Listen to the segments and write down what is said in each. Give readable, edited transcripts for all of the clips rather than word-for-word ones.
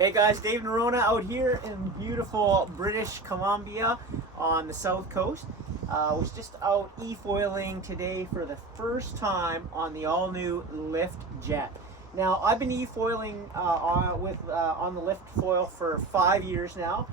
Hey guys, Dave Norona out here in beautiful British Columbia on the south coast. Was just out e-foiling today for the first time on the all-new Lift Jet. Now, I've been e-foiling on the Lift foil for 5 years now.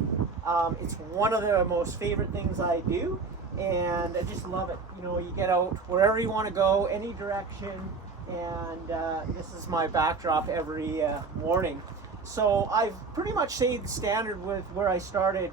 It's one of the most favorite things I do, and I just love it. You know, you get out wherever you want to go, any direction, and this is my backdrop every morning. So I've pretty much stayed standard with where I started.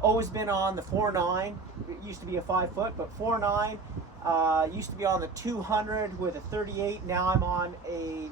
Always been on the 4.9. It used to be a 5 foot, but 4.9. Used to be on the 200 with a 38. Now I'm on a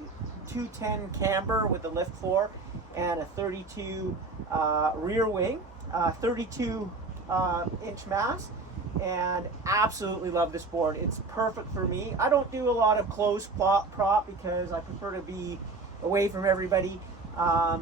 210 camber with the Lift 4 and a 32 rear wing, 32 inch mast, and absolutely love this board. It's perfect for me. I don't do a lot of closed prop because I prefer to be away from everybody.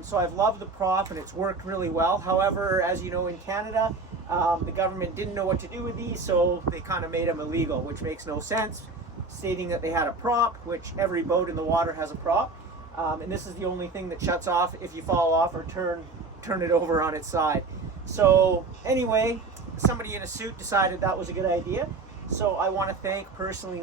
So I've loved the prop and it's worked really well. However, as you know, in Canada, the government didn't know what to do with these, so they kind of made them illegal, which makes no sense, stating that they had a prop, which every boat in the water has a prop. And this is the only thing that shuts off if you fall off or turn it over on its side. So anyway, somebody in a suit decided that was a good idea. So I want to thank personally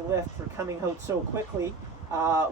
Lift for coming out so quickly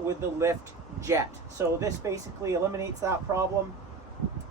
with the Lift Jet. So this basically eliminates that problem,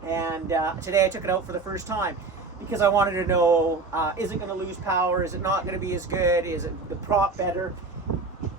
and today I took it out for the first time because I wanted to know, is it going to lose power, is it not going to be as good, is it the prop better?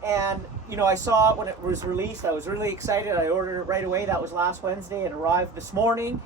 And you know, I saw it when it was released. I was really excited. I ordered it right away. That was last Wednesday. It arrived this morning,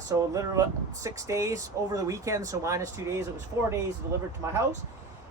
so literally 6 days over the weekend, so minus 2 days, it was 4 days delivered to my house.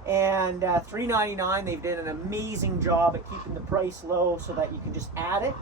And $3.99. They've done an amazing job at keeping the price low so that you can just add it,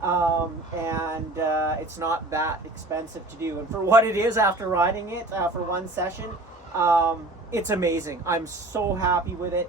and it's not that expensive to do. And for what it is, after riding it for one session, it's amazing. I'm so happy with it.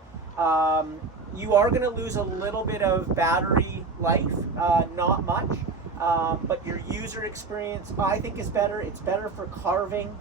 You are going to lose a little bit of battery life, not much, but your user experience, I think, is better. It's better for carving.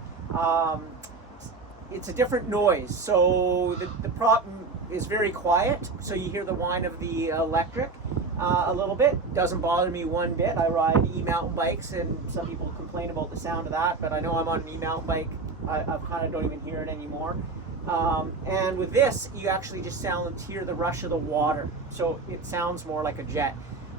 It's a different noise, so the prop is very quiet, so you hear the whine of the electric a little bit. Doesn't bother me one bit. I ride e-mountain bikes, and some people complain about the sound of that, but I know I'm on an e-mountain bike. I kind of don't even hear it anymore. And with this, you actually just hear the rush of the water, so it sounds more like a jet.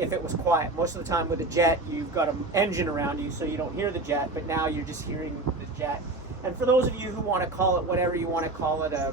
If it was quiet. Most of the time with a jet, you've got an engine around you, so you don't hear the jet, but now you're just hearing the jet. And for those of you who want to call it whatever you want to call it, a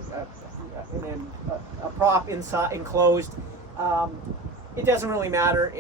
prop inside enclosed, it doesn't really matter.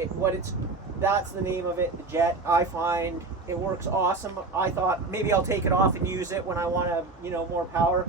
That's the name of it, the Jet. I find it works awesome. I thought maybe I'll take it off and use it when I want to, more power.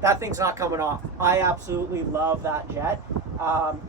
That thing's not coming off. I absolutely love that Jet.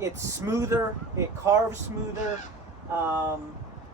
It's smoother. It carves smoother.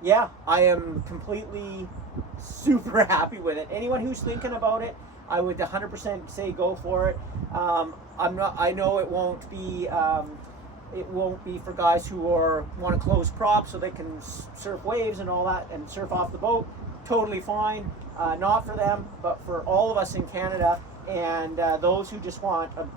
Yeah, I am completely super happy with it. Anyone who's thinking about it, I would 100% say go for it. I know it won't be for guys who want to close props so they can surf waves and all that and surf off the boat. Totally fine. Not for them, but for all of us in Canada, and those who just want I'm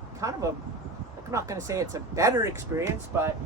not going to say it's a better experience, but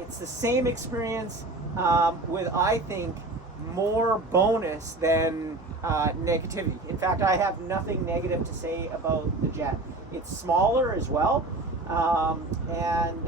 it's the same experience with, I think, more bonus than negativity. In fact, I have nothing negative to say about the Jet. It's smaller as well, and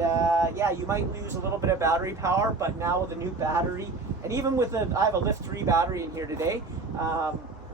yeah, you might lose a little bit of battery power, but now with the new battery, and even with I have a Lift 3 battery in here today,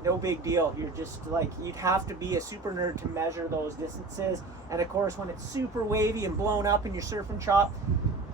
no big deal. You're just you'd have to be a super nerd to measure those distances, and of course when it's super wavy and blown up in your surfing shop,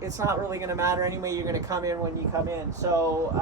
it's not really going to matter anyway. You're going to come in when you come in. So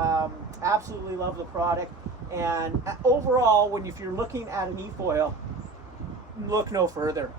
absolutely love the product. And overall, if you're looking at an e-foil, look no further.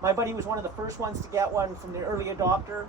My buddy was one of the first ones to get one from the early adopter.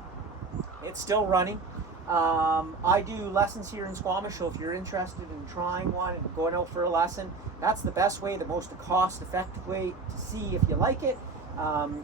It's still running. I do lessons here in Squamish, so if you're interested in trying one and going out for a lesson, that's the best way, the most cost-effective way to see if you like it.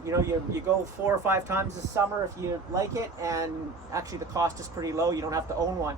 You go 4 or 5 times this summer if you like it, and actually the cost is pretty low. You don't have to own one.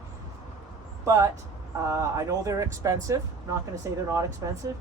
But I know they're expensive. Not going to say they're not expensive,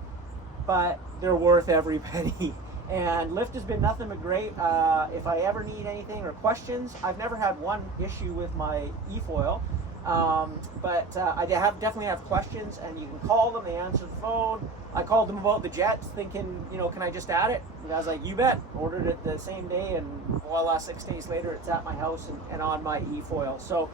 but they're worth every penny. And Lift has been nothing but great. If I ever need anything or questions, I've never had one issue with my e-foil. But I definitely have questions, and you can call them. They answer the phone. I called them about the jets, thinking, can I just add it? And I was like, you bet. Ordered it the same day, and voila, 6 days later, it's at my house and on my e-foil. So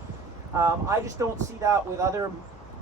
I just don't see that with other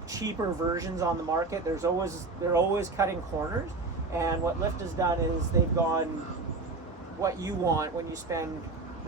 cheaper versions on the market. They're always cutting corners, and what Lyft has done is they've gone what you want when you spend.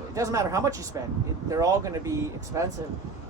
It doesn't matter how much you spend. They're all going to be expensive.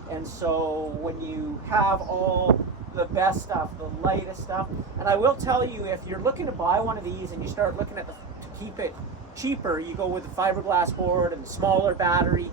And so when you have all the best stuff, the lightest stuff, and I will tell you, if you're looking to buy one of these and you start looking to keep it cheaper, you go with the fiberglass board and the smaller battery.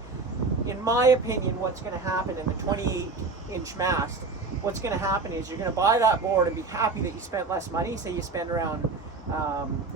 In my opinion, what's going to happen in the 28-inch mast, what's going to happen is you're going to buy that board and be happy that you spent less money. Say you spend around,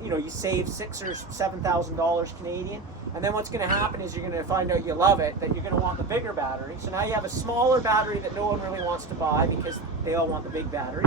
you save $6,000 or $7,000 Canadian. And then what's going to happen is you're going to find out you love it, that you're going to want the bigger battery. So now you have a smaller battery that no one really wants to buy because they all want the big battery.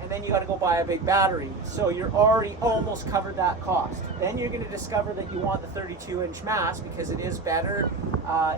And then you got to go buy a big battery. So you're already almost covered that cost. Then you're going to discover that you want the 32-inch mast because it is better.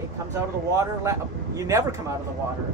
It comes out of the water. You never come out of the water.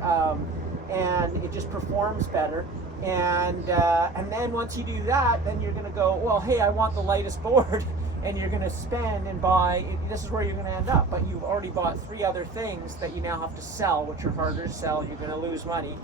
And it just performs better. And then once you do that, then you're going to go, well, hey, I want the lightest board. And you're going to spend and buy, this is where you're going to end up. But you've already bought 3 other things that you now have to sell, which are harder to sell. You're going to lose money.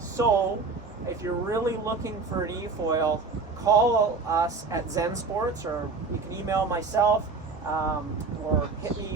So if you're really looking for an e-foil, call us at Zen Sports, or you can email myself, or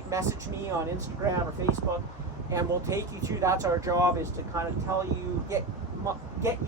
message me on Instagram or Facebook, and we'll take you through. That's our job, is to kind of tell you, get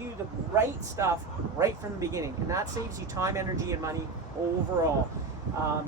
you the right stuff right from the beginning. And that saves you time, energy, and money overall.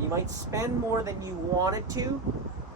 You might spend more than you wanted to,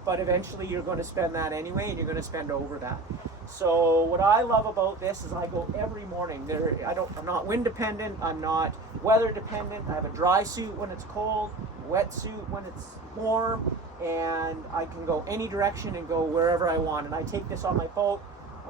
but eventually you're going to spend that anyway, and you're going to spend over that. So what I love about this is I go every morning. I'm not wind dependent. I'm not weather dependent. I have a dry suit when it's cold, wet suit when it's warm, and I can go any direction and go wherever I want. And I take this on my boat.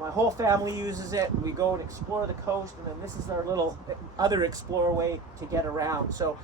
My whole family uses it. We go and explore the coast, and then this is our little other explore way to get around. So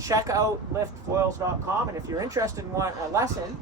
check out liftfoils.com, and if you're interested in a lesson,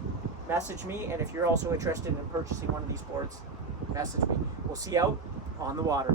message me. And if you're also interested in purchasing one of these boards, message me. We'll see you out on the water.